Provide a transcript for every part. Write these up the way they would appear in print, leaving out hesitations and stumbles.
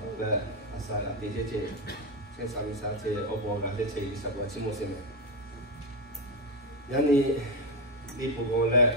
到了啥啊？第几节？这上面啥节？我忘了这节是啥个？题目是咩？你不讲嘞，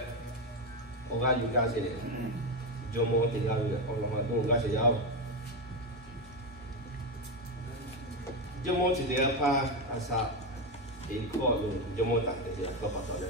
我讲有假是，就冇定下嘅，我諗下都有假是有。就冇一個怕啊啥，一考路就冇大嘅，個巴到咧，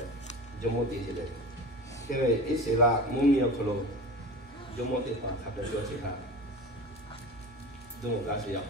就冇地嘅咧。因為一時啦，冇咩個路，就冇地方合得咗其他，都冇假是有。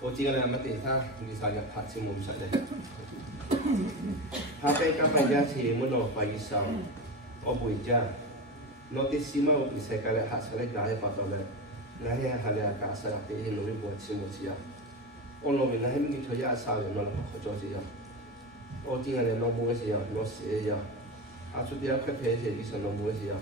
我知個咧，乜地方你三日拍先冇實咧。他ไปกับไปยาเชมุนอไปอีสานอบุยจานอติสิมาอุปิเสกะเลหะสะเลกาเฮปะตอเลนะเฮหะเลกาสะละเตหิโนริบวชิมุชิยาอโนมินะเฮมิทอยาสาเนอละขอจอสิยาอจิงะเลนอมูเอสิยานอเสยาอาสุติยาเพเพเสดิสนอมูเอสิยา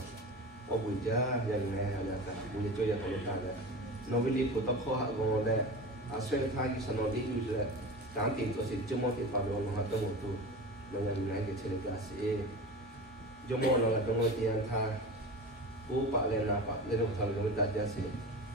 อบุยจายานะเฮหะเลกาบุยจอยาตอเลกาเลนอวิลิปุตะขอหะกอเลอาเสทากิสนอดิยุเลการติตัวสิจุมอติปาโลนหะตะโมตุมันไหนก็เชลกาสิจมอเราต้องเตียนท่าผู้ปะเลนาปะเลนทางเราตัดยาสิ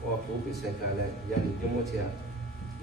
ว่าผู้พิเศษกันเลยยานิจมอเชีย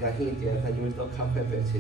ยาหินเตียนท่ายุ่งต้องขับไปเช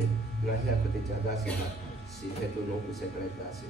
นะเฮียปฏิจจาสิฮะสิเหตุโนพิเศษกันเลยกาสิ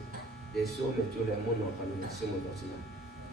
เยซูเมจุเลมุนอคันนิสมุดสินะ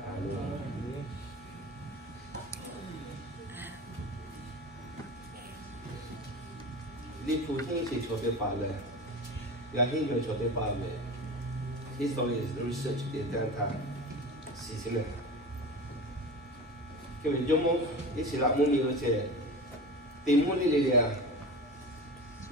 อาเมนนี่ผู้ที่สิชอบไปปะเลยยาหินยังชอบไปปะเลย history research เดียร์ท่าสิสิเนี่ยคือจมูกอิสระมุมีก็เช่ติมุลีเลยอะ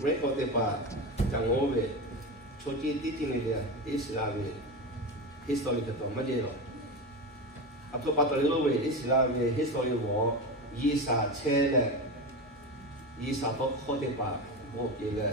เรื่องของเตปะจังโง่เว้ชดจีติจินี่เลยอะอิสระเว้ history ก็ต้องมาเจอหรอกอัตโตปัตตาลีเว้อิสระเว้ history ว่ายี่สาเช่เนี่ยยี่สาต้องข้อเตปะบอกเกี่ยวกับ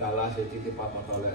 กาลาเสติเตปะปัตตาลี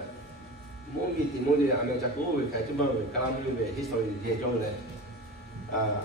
มุมีติมุลีอเมริกากูเว้ใครจะมาเว้กาลามุลีเว้ history เรียนจบเลย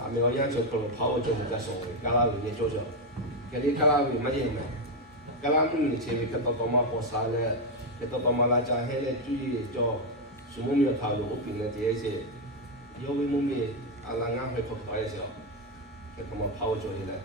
อเมริกายังจะคนพาวจะมันจะส่งกาลาเรียนจบแค่นี้กาลาเว้ไม่ใช่ไหมกาลามุลีเชื่อว่าต้องมาภาษาเลยต้องมาลาจาให้เลยจุยจ่อสมมุติว่าทางลูกเป็นเนี่ยที่เช่ยกเว้มุมีอะไรงั้นให้เขาไปเสียต้องมาพาวจะเลย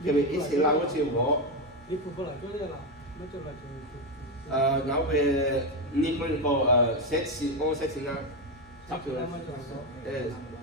แค่ว่าอิสลามก็เชื่อว่านี่พูดอะไรก็ได้ละไม่จะแบบ然后你可以讲sexy，我 sexy 呢，差不多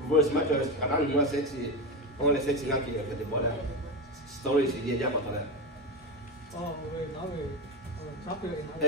，verse 嘛就可能我 sexy，我来 sexy 那几个肯定不嘞 ，story 是也讲不到嘞。哦，喂，那位chapter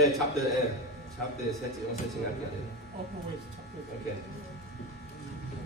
sexy，我 sexy 那几个。哦，喂，chapter。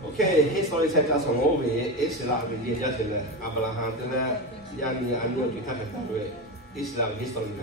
OK，history 才加上我为伊斯兰为研究起来，阿布拉罕的呢，亚尼安尼就看得到为伊斯兰 history 呢。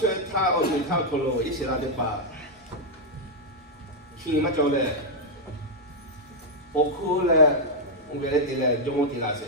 所以他我就看可能伊斯兰的话，听嘛叫嘞，我哭嘞，我为了的嘞，就我的那些，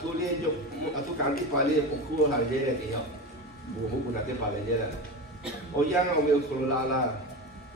图嘞就图讲的话嘞，我哭还是嘞的呀，我不那的话嘞嘞，我养我为可能啦，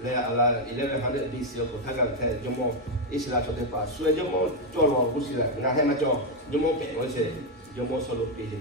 嘞1100 BC 我他讲的就么伊斯兰说的话，所以就么做了不是嘞，那还嘛叫就么变我些，就么说了别的。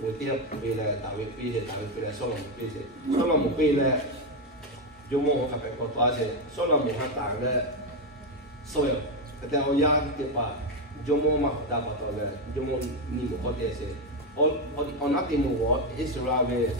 我第二背呢，大卫背的，大卫背呢，所罗门背的，所罗门背呢，就我特别讲多些，所罗门他打的所有，但我压的话，就我嘛打不到了，就我你不好点些，我那点我以色列为，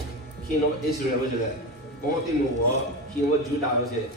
听我以色列为了，我点我听我主打那些，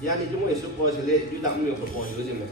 压的就我也是过去的，主打没有可过去的么，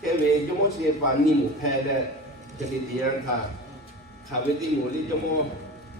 因为就我是把你们拍的，这里这样他。他为的目的就么，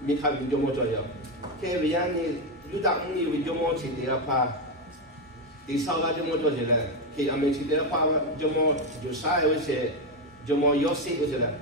没看就么这样。开为安尼，有当你为就么去的怕，第三个就么做起来，开阿没去的怕就么就啥有些，就么有些有些了。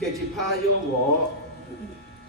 开去怕有我，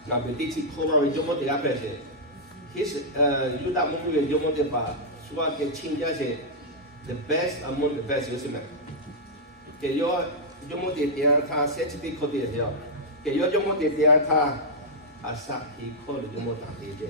那边第七课嘛为就么的阿白些，其实有当你为就么的怕，说给亲家些 ，the best among the best 有什么？给有。就么的点他设计的可点了，给要就么的点他阿萨希可的就么打的的，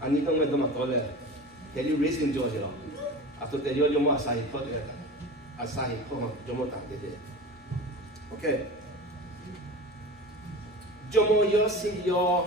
啊你懂没懂嘛？多嘞，给你 reason 做去了，啊都得要就么阿萨希可的，阿萨希可嘛就么打的的 ，OK， 就么要是要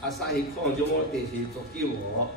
阿萨希可就么的是做给我，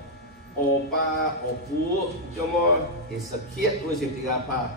我爸我姑怎么也是贴，为什么这个爸？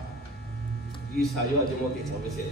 伊啥要怎么得做这些？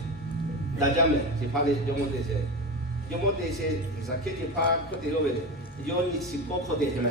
大家们是怕的怎么这些？怎么这些？是啥？去怕可得个为的，有你是不可得的嘛？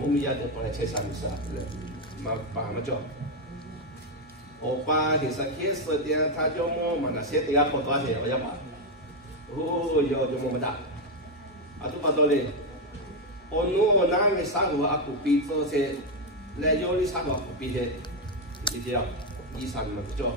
我们也得过来吃啥米啥，嘛爸嘛叫。我爸是啥？开始的他怎么嘛那些地方好多些，我也怕。哦，要怎么大？啊，都把到嘞。我弄那个啥个啊，不比这些，来有的啥个不比的，是这样，以上么不叫。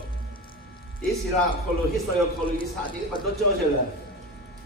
一是啦，考虑一说要考虑一啥的，把都叫起来，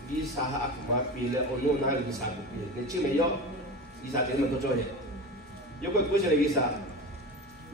一啥啊嘛比了，我弄那个一啥不比，你就没有，一啥这么都叫起，有个故事的意思啊。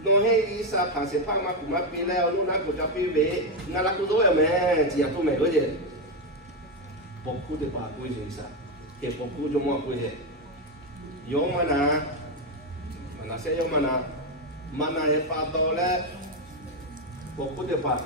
弄黑一啥怕是怕嘛不嘛比了，我弄那个叫比为，那那个多要没，这样都没个的，不哭的话故事意思，也不哭就么故事。有嘛呢？那些有嘛呢？嘛那也发到了，我估的话，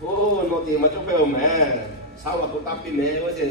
哦，那地嘛就不要买，啥话都打比买，我这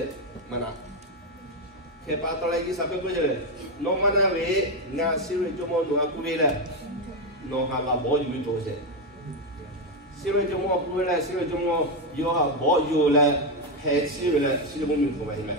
嘛那，开发到了一啥不过去了，那嘛那位，俺媳妇就么弄啊过来了，弄下个毛鱼多些，媳妇就么过来，媳妇就么要下毛鱼了，海媳妇了，媳妇没过来没，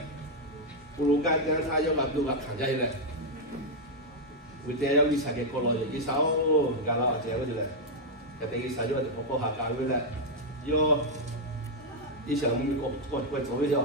不如干点他要个都个看下来。为这样，你才给过来，你少干了这样子嘞，就等于啥就我下岗位了，有，以前我们过做一下，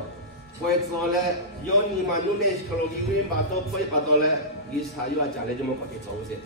过做嘞，有你嘛努力可能因为把到可以把到嘞，你才有家里就么过去做些，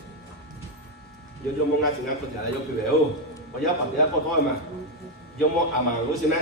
有就么俺今天不家里有规划哦，我要把这过多嘛，有么阿妈有些咩？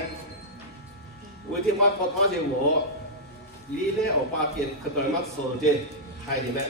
为这把过多些我，你嘞我把片可多嘛说的，还的咩？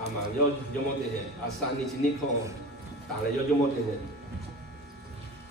阿妈有么这些？啊，3年前你看，打了有么这些？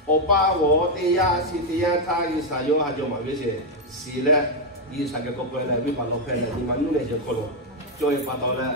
我把我的呀是的呀，他一啥有还就嘛这些，是嘞，一啥个过来为把老板了，你嘛努力就可了，就一把到了，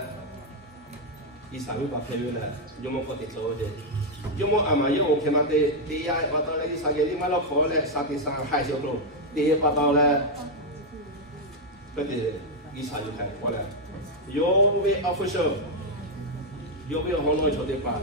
一啥为把配了，有么个得做的？有么阿妈有我看嘛的呀，把到了一啥个你嘛老可了，啥的啥还就可，的把到了，这的一啥就开过来。有位 official， 有位红龙球的话，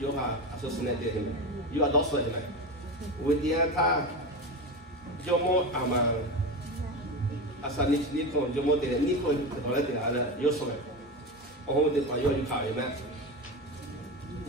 有哈assistant的什么，有啊导师的什么，为点他，有么阿嘛，啊啥你看有么的，你看到了的啊了，有什么？我们的话有考的么？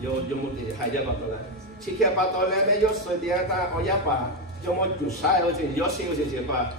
有么的还要把到了，去看把到了没有说点他我也把，有么就啥有些有些有些话，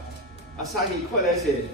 啊啥你可能是。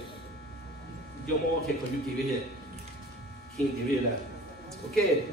有么可以考虑几位？听几位了 ？OK，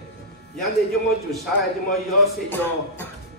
人家有么就啥，有么要是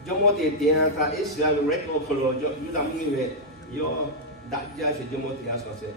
有么的点，他一时啊 record 可能就有那么一位，有大家是有么点说是，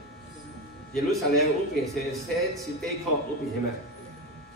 耶路撒冷那边是7次对抗那边是吗？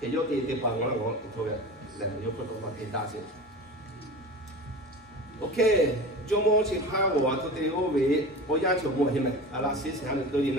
他有的帮我这个，来有不同的很大些。OK， 有么是怕我这对我为我要求么是吗？啊，那639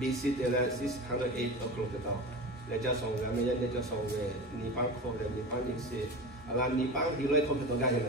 BC 的了608 o'clock 到，来叫上个咩？来叫上个尼邦考的尼邦历史，啊那尼邦后来考到干什么？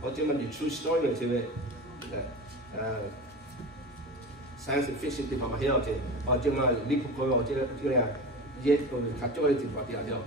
我这么的 true story 这位，science fiction 地方嘛还要这，我这么离谱考这样，也都是看教育地方的了。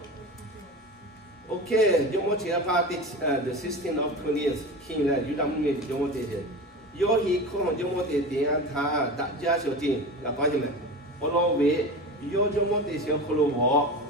OK， 有么其他怕的the 16 of 20th king 呢？有那么的有么这些。有一可能就么的点他大家小听，那发现没？我老为有就么的小可能我，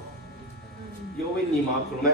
有位尼玛可能没？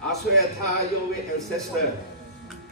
啊，所以他有位 ancestor，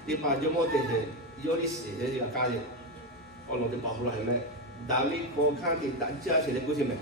对吧？就么的些有的是这个家人，我弄的保护了没？大卫可看的大家些的故事没？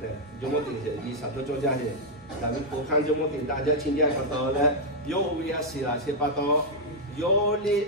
来，就么的些，以上都做家些，大卫可看就么的大家亲家看到了，有位也是啦，是把到有的。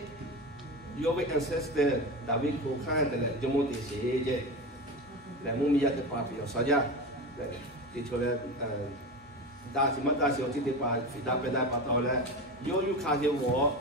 有位 ancestor 大卫可看的了，就么的些的，来我们也得把比较少家，来，的确了，大什么大小就得把大白大把到了，有看见我，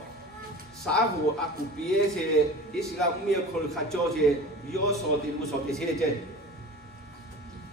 啥户啊不别些，一些我们也可能看交些，有少的路少的些的，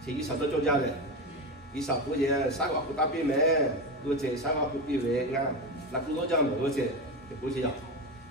是一啥都交家的，一啥不也，啥个不打别没，而且啥个不别为啊，那不多讲没而且也不是呀。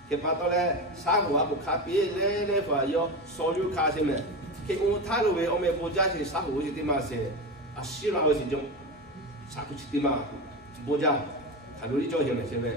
给把到嘞，啥个不卡别来话要所有卡些么？给我他认为我们国家是啥个是的嘛是，啊，西拉是种啥不吃的嘛，不讲，还有你叫什么什么，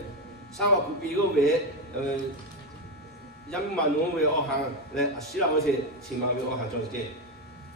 啥话不比个为人嘛农为二行嘞，西拉是起码为二行做的。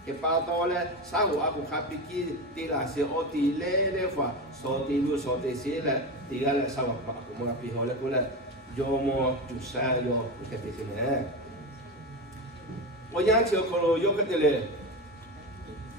一把刀嘞，啥话不看比起的那些我的嘞的话，说的路说的些嘞，第个嘞啥话把我们比好嘞，过来要么就山要不看这些呢。我养条可能有个的嘞。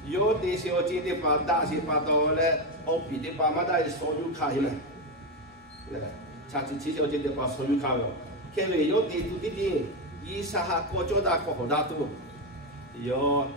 有的时候今天把大些把到嘞，我比的把嘛大所有卡去了，下次其实我今天把所有卡了，因为有的都的点，一啥哈过交大过好大都，有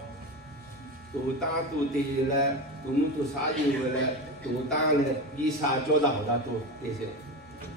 都大都的嘞，都弄都啥有嘞，都大嘞，一啥交大好大都这些，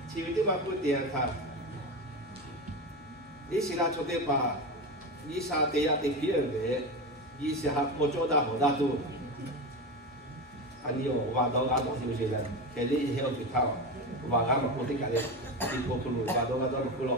其余的嘛不点他，一些那做的把，一啥的呀的别人的。一些还不做到好大都，啊你有挖到挖到就是了，给你以后去套，挖俺们不得干的，你不路挖到挖到不了，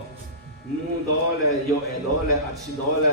弄到嘞有爱到嘞啊吃到嘞，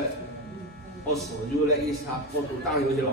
我所有嘞一下我都当有去了。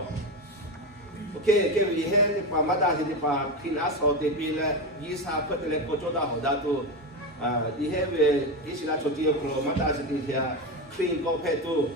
OK， 给以前的把马达是的把平安烧的比嘞，一下不得嘞不做到好大都，以前为一些那做的可能马达是的些平高配都。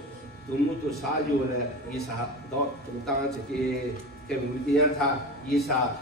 都木都啥有嘞？一啥到都当这个给每天他一啥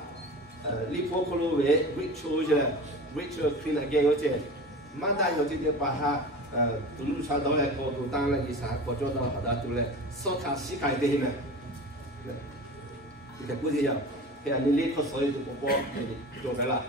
离坡可路为为出去了，为出去那个有些，马达有这个把它都路啥到来高都当了一啥，高做到好大都嘞，手卡洗开的呢，这个不一样，哎呀，你立刻所有的包包做完了，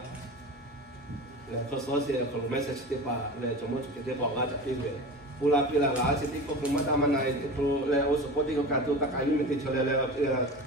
可所以可能没事吃的把来怎么做的包啊，就对不对？pula lah siti ko mata mana itu le o seperti ko katu tak kami mesti cale le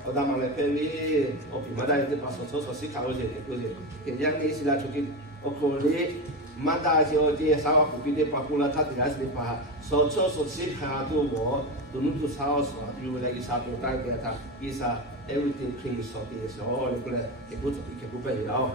oda mana peli o mata itu pas so si kalau je itu je yang ni sila cuti o ko le mata je o je sawa ku pide pa pula ta tiga si pa so si ka tu bo tu nu tu sawa so you le isa tu ta ke ta isa everything clean so ti so le ko le ke ku ke ku pe ya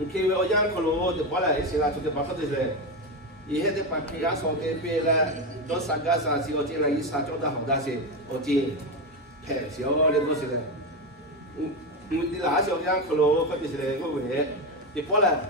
Mungkin o yang kalau de pala sila cuti pa tu je以前的把皮亚烧的别了，到三个三时我进来一啥做得好大些，我进拍小的都是的，的那小样可能或者是那个位，一过来，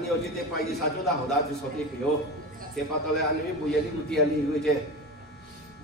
你我今天把一啥做得好大就烧的表，给把到了你不也你不点你个啫，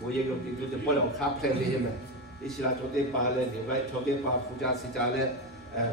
我也有的就是不了卡片的些嘛，一些那做的把嘞，另外做的把附加是加嘞，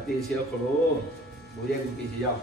这些可能我也有这些要。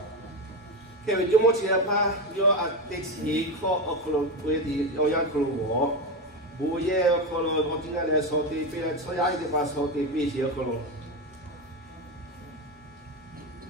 因为就目前怕要的起考可能会的要养可能我也可能我今天来说的别人抽压一点把说的别些可能，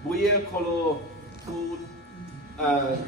我也可能不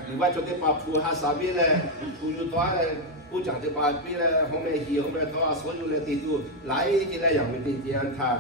另外做的把铺下上面嘞，不有多嘞，不讲的把别嘞后面去后面到所有的地都来进来养的这样他，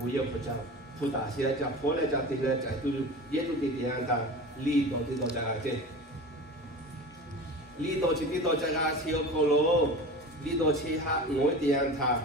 我也不讲。不大些讲破了讲对了讲都也都得这样的，离到这到这个去，离到去这到这个去有可能，离到去哈我这样他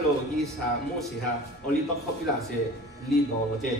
罗伊啥么事哈，我离到靠边那些离到这，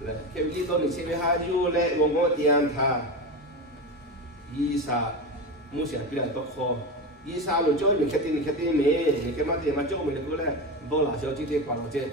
来，给离到你这边哈有嘞我这样他，伊啥么事边来都靠，伊啥路叫你肯定没，给嘛的嘛叫我们过来，不拉小今天把我这。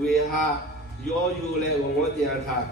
为哈有嘞，我这样他，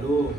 路，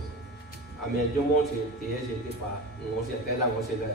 面就么些这些的吧，我现在让我现在，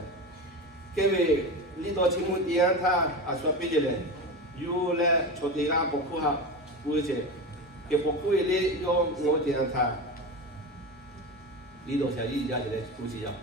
因为你到前面这样他说别的嘞，有嘞做这个不苦哈，不是，给不苦的嘞要我这样他，你到下一家的嘞不是呀，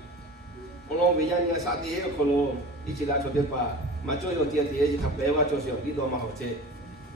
我弄为人家啥的可能一起来做的吧，嘛就有这些一看白话就是你到嘛好吃，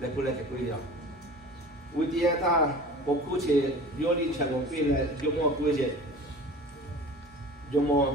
来过来就不一样。为这他不苦吃，有的吃我别来，有么苦吃，有么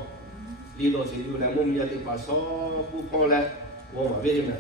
里头是有来我们也得把少不放来，我嘛别什么，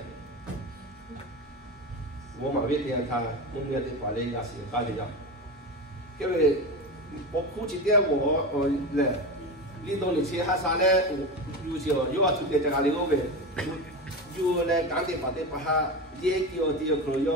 我嘛别这样他，我们也得把那个事搞这样，因为不苦吃点我来，里头你吃哈啥嘞，有时候有啊出点这个里头呗，有来讲的把它也叫的可能要。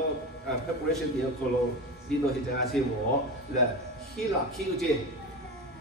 preparation 的可能，里头是这样些我来，起啦起个这，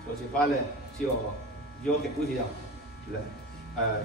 就是把嘞就要给不一样，来，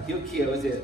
要起那些，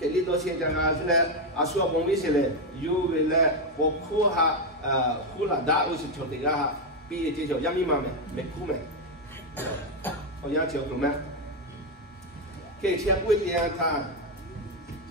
给你到现在啊，是嘞，啊，说帮为是嘞，有为嘞，我苦哈，苦了大，我是晓得个哈，比这叫亚米嘛没苦没，我要叫苦没，给吃过点他，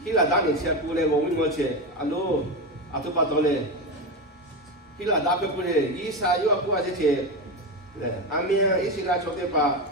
去了大年吃过嘞，我问我吃，啊喽，啊都把到嘞，去了大过嘞，一下又过这些，嘞，阿明一起来晓得吧，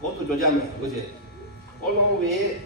我都做家没，我是，我弄为。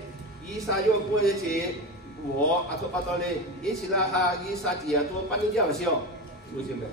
一下又过一节，我阿托巴多嘞，一起来哈，一下几样多，半年就小，为什么？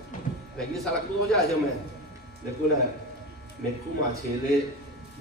那一下来多家什么？那个呢，没苦嘛吃嘞，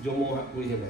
就么为什么？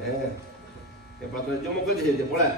那巴多就么个这些不嘞？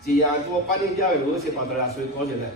几样多半年就有些巴多啦，水果些嘞，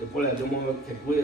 就不嘞就么开贵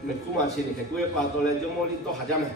没苦嘛吃的开贵巴多嘞，就么哩多下家没？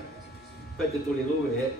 快点多哩路为。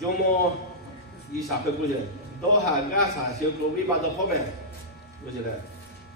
就么一下块不是，都还干啥？小狗尾巴都破没？不是的，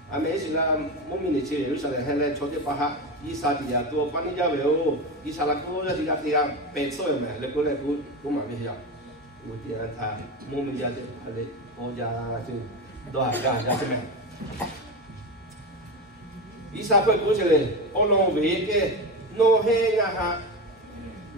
啊没事啦，莫名的吃有啥的，还来炒点巴哈，一下子呀多半年家没有，一下那锅那些家底下白菜没，那个来锅嘛没下，我点他莫名家的，还得我家就都还干啥子没？一下块不是嘞，我弄为个弄黑呀哈，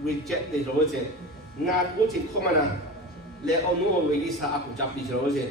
为接的多些。ngã cú chỉ không mà nè, lẽ ông nuôi về cái sao cũng chấp đi rồi chứ,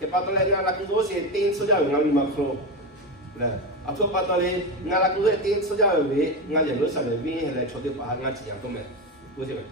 cái bắt đầu ngã là cú rồi tiền số giao ngã bị mất rồi, à thôi bắt đầu ngã là cú rồi tiền số giao về ngã giờ lúc sau này vì hay là cho được bà ngã chỉ làm công mẹ, cú gì vậy,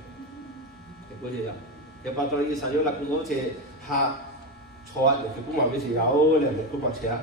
cú gì vậy, cái bắt đầu cái sao là cú rồi thì ha cho được cái cú mà bây giờ áo là cú mà chơi,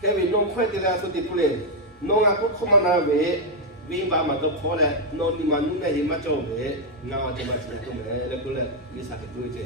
cái vì nông khoai thì là số tiền cú lên, nông ngã cú không mà nè về vì bà mà tôi phô là nó đi mà nung này thì mà cho về ngao thì mà chỉ tôi về là tôi là vì sao cái tôi chơi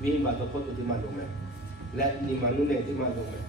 vì bà tôi phô tôi thì mà đúng này là đi mà nung này thì mà đúng này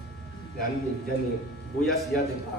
là anh dân này bố giá xí thì bà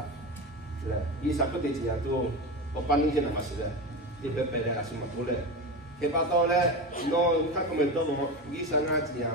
là vì sao cái gì tôi có bán những cái nào mà xí là thì bé bé là xí mà tôi là cái bà tôi là nó các công việc tôi mà vì sao ngã chỉ là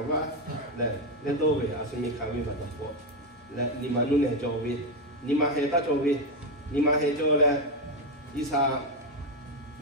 là tôi về à xí mình khai với bà tôi phô là đi mà nung này cho về你妈还打做为，你妈还做嘞，伊啥，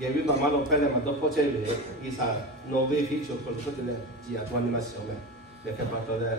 因为妈妈老拍嘞嘛都破车为，伊啥挪威飞球可能说的嘞，只要做你妈小嘞，那个把到嘞，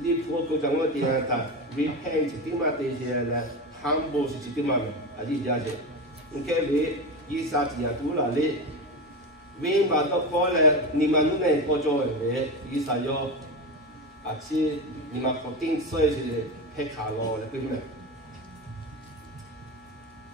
你破个讲我点他，为偏是点嘛这些嘞，汉堡是点嘛的，啊你家些，你看为伊啥只要多了嘞，为把到破嘞，你妈弄嘞破做为，伊啥要，啊去你妈肯定所以是拍卡咯，那个什么。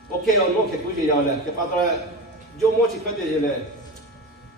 OK， 我弄开估计要嘞，给把到有么去快点嘞，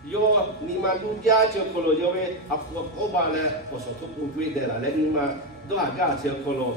有你们路家就可能因为啊我把嘞，我说都不贵的了，嘞你们都还干就可能，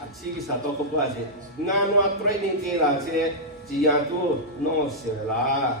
啊其实啥都不关系，俺们 training 的那些这样都弄死了，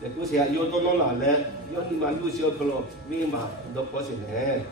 那估计有都弄了嘞，有你们路就可能明白都不是嘞，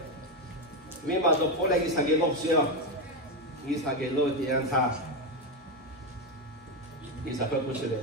明白都破了一三个六小，一三个六点差。伊啥个不是的，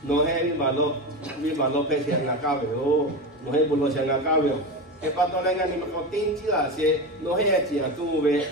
侬还你把老百姓俺搞不了，侬还不老乡俺搞不了，一把到来俺你们搞经济那些，侬还要这样做呗，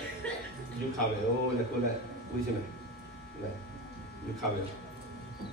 就搞不了，那个嘞，为什么？来，就搞不了，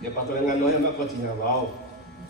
一把到来俺侬还没搞这样玩，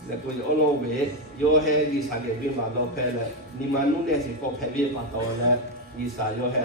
那个我老呗，要还你啥个别把老拍嘞，你们弄那些搞拍别把到嘞，你啥要还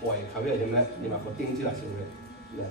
外搞不了什么？你们搞经济那些呗，来。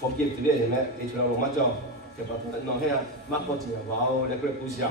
forgive 这些呢，你除了我们做，就把弄些马国字话，那个故事啊。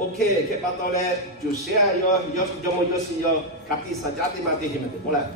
OK， ke patole Josiah yo mo yo si yo kati sajati mati himete pula.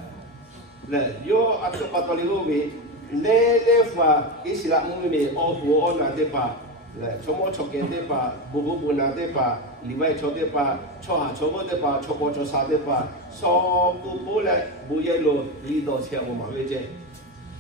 Le yo atau patole rubi le fa isila mumi o bu ona de pa le chomo choke de pa bubu buna de pa liwai cho de pa cho ha cho bo de pa cho bo cho sa de pa so bu le bu ye lo li do che mo ma we je.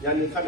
Yang ni kan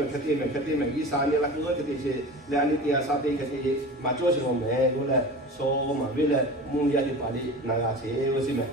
kati me isa ni la ku kati je le ani dia sa de kati ma cho se me go le so ma we le mu ya de pa li na ga che wo si me.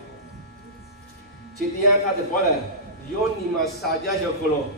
Ci dia ka de po le yo ni ma sa ja yo ko lo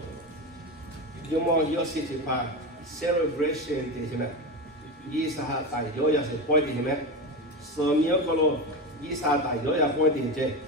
yo mo yo si ti pa celebration de je me. Yi sa ha ta yo ya se po de je me. So mi yo ko lo yi sa ta yo ya po de je.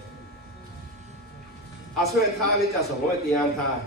A so ta le ja so mo de an ta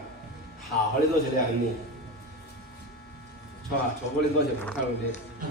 好，好的都是两年，是吧？超过的多些不看了的，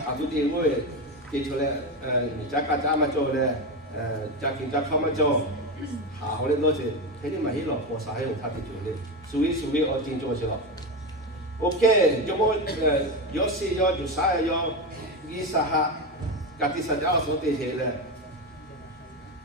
啊，都得我给出来，你家家嘛做的，家庭家靠嘛做，好的多些，肯定买起了，我啥还有他的做的，属于我真做去了。OK， 有冇有时要就啥要意思哈，家己实际说这些嘞，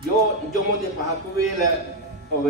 有冇的把不为嘞？我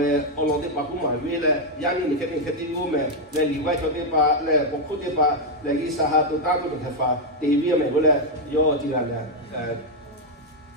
老的把不买为嘞，养你肯定我们，来另外做的把来包括的把来意思哈都打过的开发，地位没过来，有这样的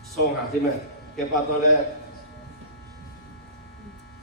送下的嘛，给把到嘞。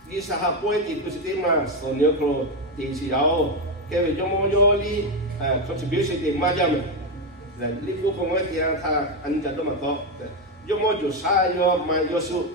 意思哈，不一定不是的嘛，送牛肉电视要。因为有冇有你contribution 的嘛家们，那你不跟我讲他安家都么多，有冇就啥要买要数，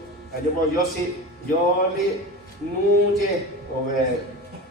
有冇要是要你努力，我们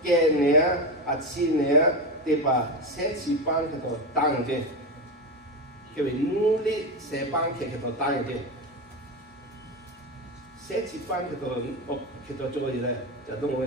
今年去年对吧？社区班去到当的，因为努力社班去到当的，社区班去到做的嘞，就都我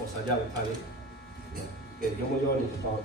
我啥家务他的。有冇有你到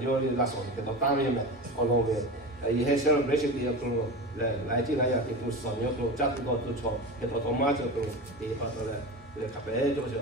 有你那时候去到单位嘛，我弄的，以前celebration的个来进来呀，给我送有个家庭到都错，去到他妈就个地方到嘞，咖啡就是，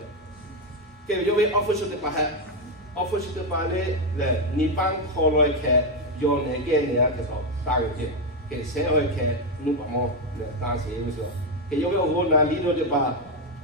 给有位 office 的把office 的把嘞来，你帮好来开，有那个呢去到单位去，给社会开，你把么来当时有时候，给有位我那里头的把，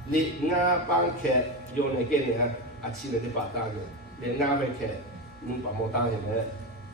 你俺帮开，有那个呢去那的把单位。连安排开，你把毛当下来，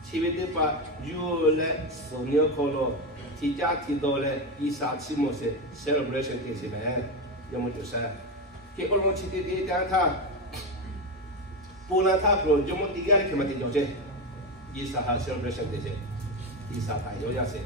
前面的把有来送牛烤了，提家提到了一啥期末是 celebration 的是咩？要么就是，给我们去的讲他，不然他说要么第二天嘛的就是，一啥哈 celebration 的是，一啥大有样式，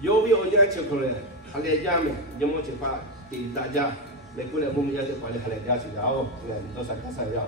有样就可能，还来讲咩？要么就把给大家。来过来，我们要去管理下来家去，然后来到啥干啥要。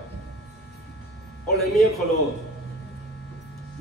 我来面可能，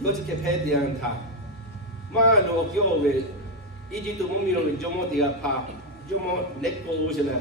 有去开拍店他，马路叫我一直都我们那个周末底下拍，周末那个是呢，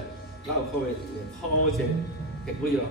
然后可谓好些，太贵了。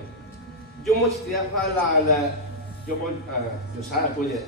周末底下拍拉了，周末有啥贵的？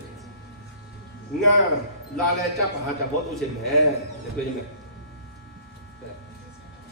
俺拉来加把加包都是买，太贵没？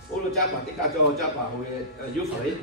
我们家把这个叫家把我有水，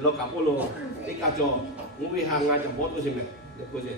老家我了这个叫我为啥俺就包都是没，那过去。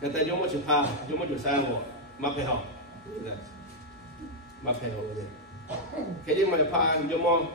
现在要么去拍，要么就晒我，没配好，对不对？没配好的。肯定没拍，要么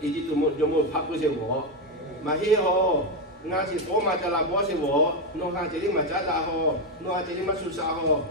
一直都要么拍不是我，没配好，俺是多嘛就拿包是我，弄下这里嘛家大好，弄下这里嘛树啥好，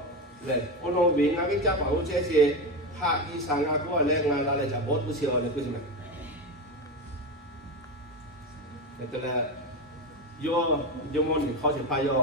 来，我弄为俺给家把我这些。他一上啊过来，俺拿来就包都是了，你估计没？那个嘞，要么你考试拍要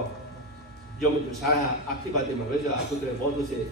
么就啥呀？阿批发的嘛，为啥都对包都是，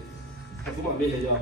他不嘛没些要，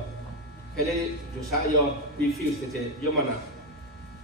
他嘞就啥要 refuse 这些，要么呢，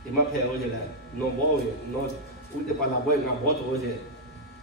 你嘛拍我去嘞，弄包的，弄我得把那包俺包多些，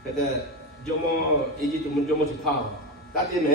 那个要么一直都要么去拍，但是呢，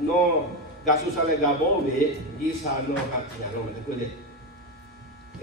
弄。gak susah le gak boleh di sana hatinya lo mana kau deh,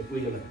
kau je mana.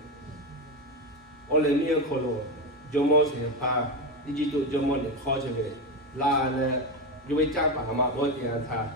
Oleh ni kalau jomo siapa, ini tu jomo ni kau je le, lah le, jual cakap sama bos dia他,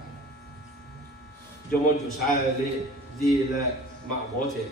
jomo tu saya le, dia le mak bos je,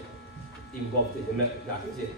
involved je mana gak je.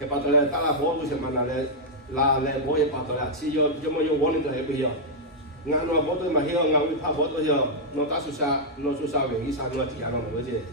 Kepada le, tak lah bos tu mana le, lah le bos je patut le, si jomo yo warning tu le begitu. Ngan no boto ma hiyo ngan wi pa boto yo no ta susah we isa no ti ano no je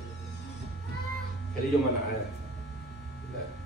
kali yo mana ya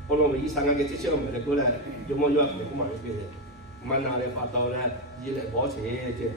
ono we isa ngan ke che me le ko la yo mo yo ke ko ma be mana le pa to la yi le bo che je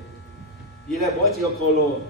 yi le bo che yo ko lo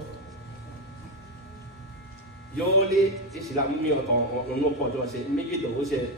yo li ti si la mi yo to no po jo se mi ki do se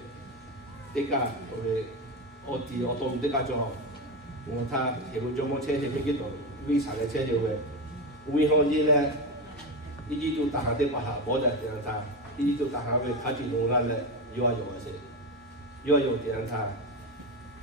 te ka o ti o to te ka jo 我他也不怎么车就飞机到，为啥的车就会，为何子呢？一直都打下的把下包的这样他，一直都打下为他就弄来了，有些，有这样他，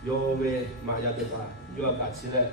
有为马家的吧，有搞起来，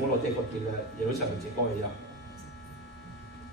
摩罗这个的了，有什么情况一样？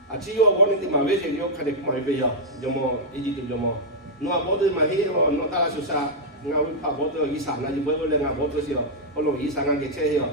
啊，只有我那的马尾些有看的不买不要，要么一直都要么，那包的买黑了，那大家说啥？我会怕我都以上那就不会来我都是我弄以上俺给车哟，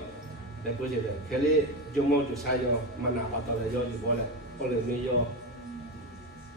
来不是的，可能就么就啥哟，嘛拿把到来要就过来，后来没有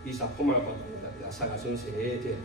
以上不嘛把到来，啥个东西的。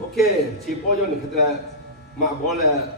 OK， 去保养你看的马包了，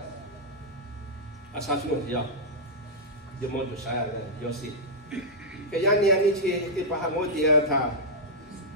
啥东西呀？就么就啥呀？要是，这两年你去得把我的他，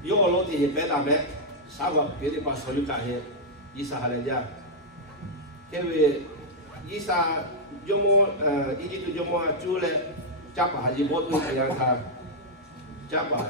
有老的白大白，啥个别的把所有干些，以啥来讲？因为以啥要么一直都要么做了，加把一包都这样他，加把。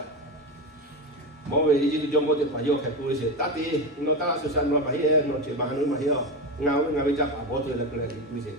我为一直都我的朋友开多些，打的我打是啥我朋友，我去帮我朋友，我家把我对了过来的多些，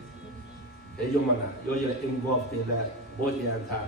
还有嘛呢，有些 involved 的了，我这样他，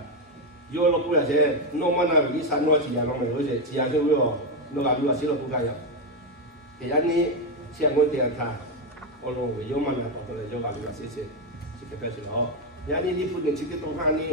有了不要些，我们那为啥我这样我们有些这样就有，我讲如果写了不干呀，这样呢，像我这样他，我认为有嘛呢，到头来就讲如果写写，这个表示了，人家你不能去的东方呢，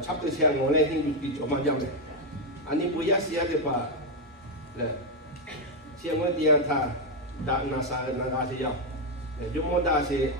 差不多像我呢，你做嘛样的。Ani buaya siapa pak? Le, siapa dia ta dah nasa nasa siapa? Jumlah dah se,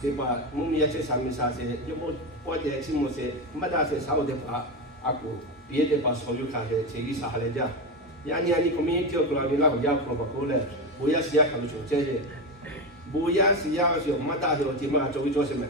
siapa mungkin je sami sase, jumlah pada semua se, mana se sahaja pak aku biar dia pas soju kahje, ciri sahaja je. Yani community kalau ni lah buaya kalau bakul le, buaya siapa kalau cuci je, buaya siapa siapa mana siapa cuma cuci cuci me.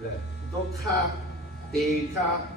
Le, dokha, teka,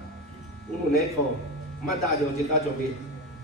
neko. 马大就去打作业，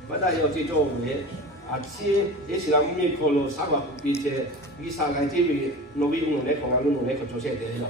马大要去做业，且也是让我们考虑啥个比这以上来这边，农民用来看啊，用来看做些的了。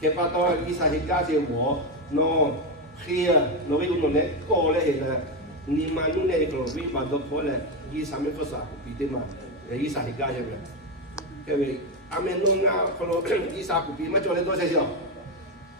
他把到以上去加些活，喏，黑啊，农民用来搞来些呢，你们用来个为把到考来，以上面不啥比的嘛，以上去加些个，因为俺们弄啊，可能以上不比嘛做来多些少，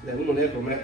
来我们来讲咩，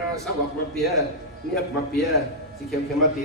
俺啥个不比啊，你也不比啊。 si kem mati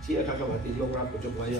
si kakak mati lo ngap ko coba ya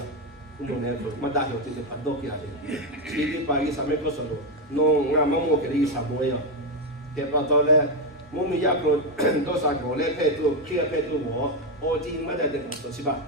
uno ne ko madah yo te padok ya si di pagi sampai ko solo no nga mamo ke ri sabo ya te pa to le mo mi ya ko do sa ko le pe tu kia pe tu mo o ji ma da de ko si ba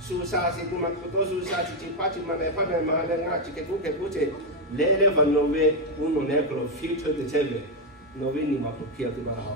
susah si tu ma ko to susah si pa chi ma ne pa ne ma le nga chi ke ku che le van no ve uno ne ko future de tebe no ve ni ma ko kia te ba ha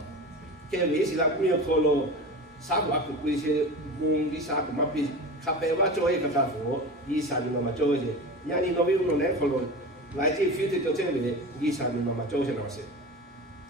que mesmo lá com o colo sabe a coisa um de saco mas capé vai jogar com a avó e sabe não mas jogar e aí não viu não né colo lá de fio de teve e sabe não mas jogar não sei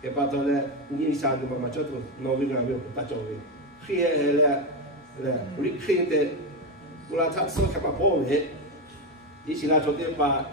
e para toda e sabe não mas jogar não viu não viu para jogar que é recruit lá tá só que para pôr e se lá jogar para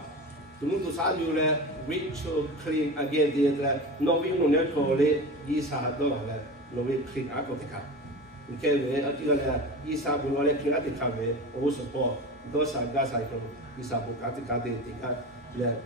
todo mundo sabe né ritual clean again dia não viu não né colo e sabe não né não viu clean a coisa que é aquilo lá e sabe não é clean a coisa é o suporte dois agas aí como e sabe o que tem né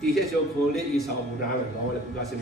dice eu colo e sabe o nada não é porque assim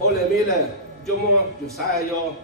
olha mira eu mo eu saio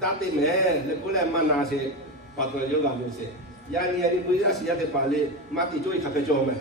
date me le pula manase para eu lá não sei yani ali buia se já te falei mati joy café joy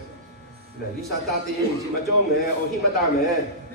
le isa date se ma joy me o hima da me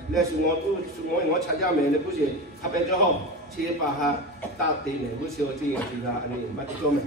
le su ngo cha ja me le bu se café joy che pa ha date me bu se o ji ji la ani mati joy me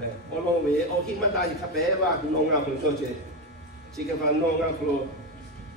le o lo me o hima da ji café ba no nga bu so che ci che fa no nga ko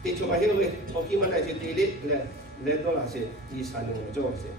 ti cho ma hewe o hima da ji ti le do la se isa no joy se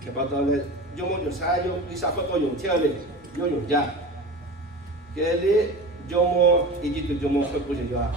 che pa to le yo mo yo sa yo isa ko to yo che le yo yo ja cái đấy jomo ý chỉ jomo phải có gì đó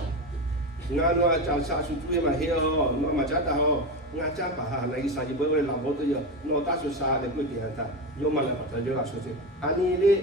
ngã nó chào sa su tu mà hiểu nó mà chắc tao ngã chắc bà hà này sa chỉ bởi vì làm bố tôi giờ nó ta su sa để quyết định ta yo mà là bắt đầu yo là su gì anh đi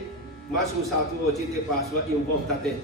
mà su sa tu chỉ để bà su yêu bố ta thế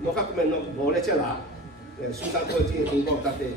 nó khác mình nó bố lấy chơi lá su sa tu chỉ yêu bố ta thế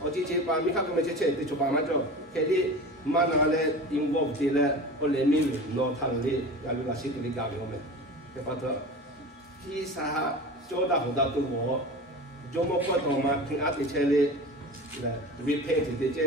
ở chỉ bà mình khác mình chơi để cho bà mà cho cái đấy mà nó là yêu bố thì là ở lên mình nó thằng đấy là lúc là sĩ tử đi gặp mình cái bắt đầuที่สหโจดาหัวดาวตัวหัวโจมก็ต่อมาถึงอาทิตย์เชลีและวิเพย์ที่เจ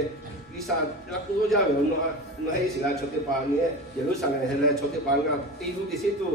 ที่สหรักตัวเจ้าอยู่น้อยสิลาชดเชปานี่อย่ารู้สั่งให้เลยชดเชปางาตีรู้ที่สิตัว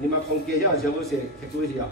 นี่มาคงเกี่ยวจะว่าเสียแค่ตัวเดียว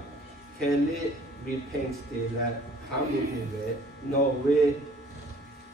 แค่เล่วิเพย์ที่ละหามือถือเลยนอร์เวย์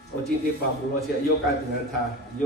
โอจินที่ปาบัวเสียโยกการถึงนั้นท่าโย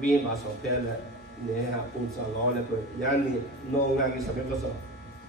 วิ่งมาสองเท่าเลยเนี่ยฮะปุ่นสล้อเลยก็ยันนี่น้องงานที่สมัยก็สอบ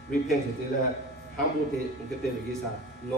repent thì là ham bút thì cái tên cái sao nó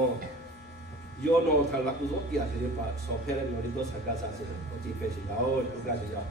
yo no thằng lạc uzot kia thì bà so phê nó đi đó sang cái sao thì có chỉ phê gì đó cái gì đó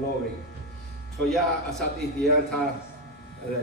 nó vậy thôi ya asat thì tha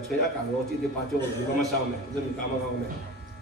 thôi ya cả nó chỉ đi bắt chỗ đi mà sao mày giờ mình làm không mày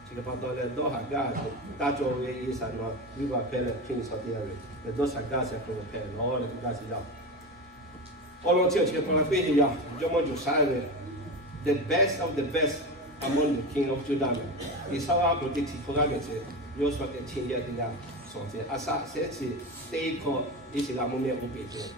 chỉ cái bắt đầu là đó hàng cái ta chỗ cái ý sao nó đi vào phê là kinh sao thì là đó sang cái sẽ có phê nó là cái gì đó All church ke pala pe ya jomo Josiah the best of the best among the king of Judah isawa ko ti ko ga ge se yo so ke chin ya dinga so se asa se chi te ko islam mo me u pe se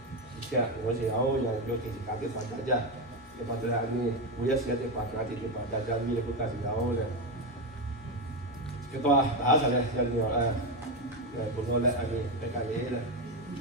ya wo se ao ya yo ke ka ke pa ja ke pa da ni wo ya se te pa ka ti ke pa da ja mi ko ka si ao le ke to a sa le ya ni ko no le ani pe ka le le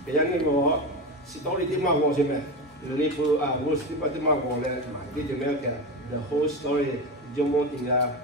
ke ya ni mo story ti ma wo se me Ini pun was di pada mak orang le, di Jamaica the whole story jomo tinggal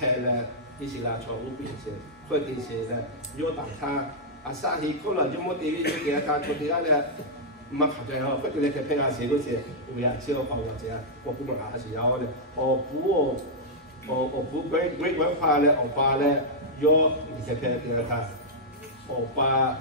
pela istilah cakap ubi se, kau di se le, yo tak ta asal hikau lah jomo TV je dia ta kau tinggal le mak kerja lah, kau tinggal ke pela se kau se, uya siapa kau je, kau pun mak asal jauh le, bu great grandpa le, opa le, yo di ke pela tinggal ta, opa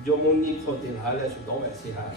jomo ni kau tinggal le sudah masih ha.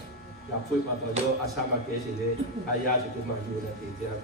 Ya pui pada yo asal makan sini ayah itu maju le di dia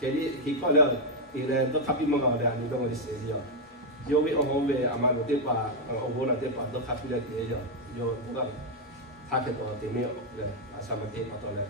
jadi hikau le di le tu kapi mengau le ni tu mesti sih yo we orang we amal tu pa orang nanti pa tu kapi le dia yo bukan tak itu demi le asal makan pada le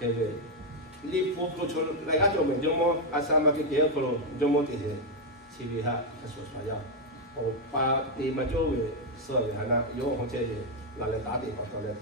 jadi ni pun tu le aja me jomo asal makan dia kalau jomo ti je sini ha sesuatu ya oh pa di maju we so we hana yo orang je lalu tadi pada le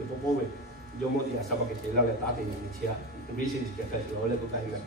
di bawah we yo mo dia sama ke la le ta de ni chia mi sin ke ka yo le ko ka ina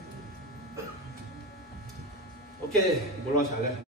okay bolo sa le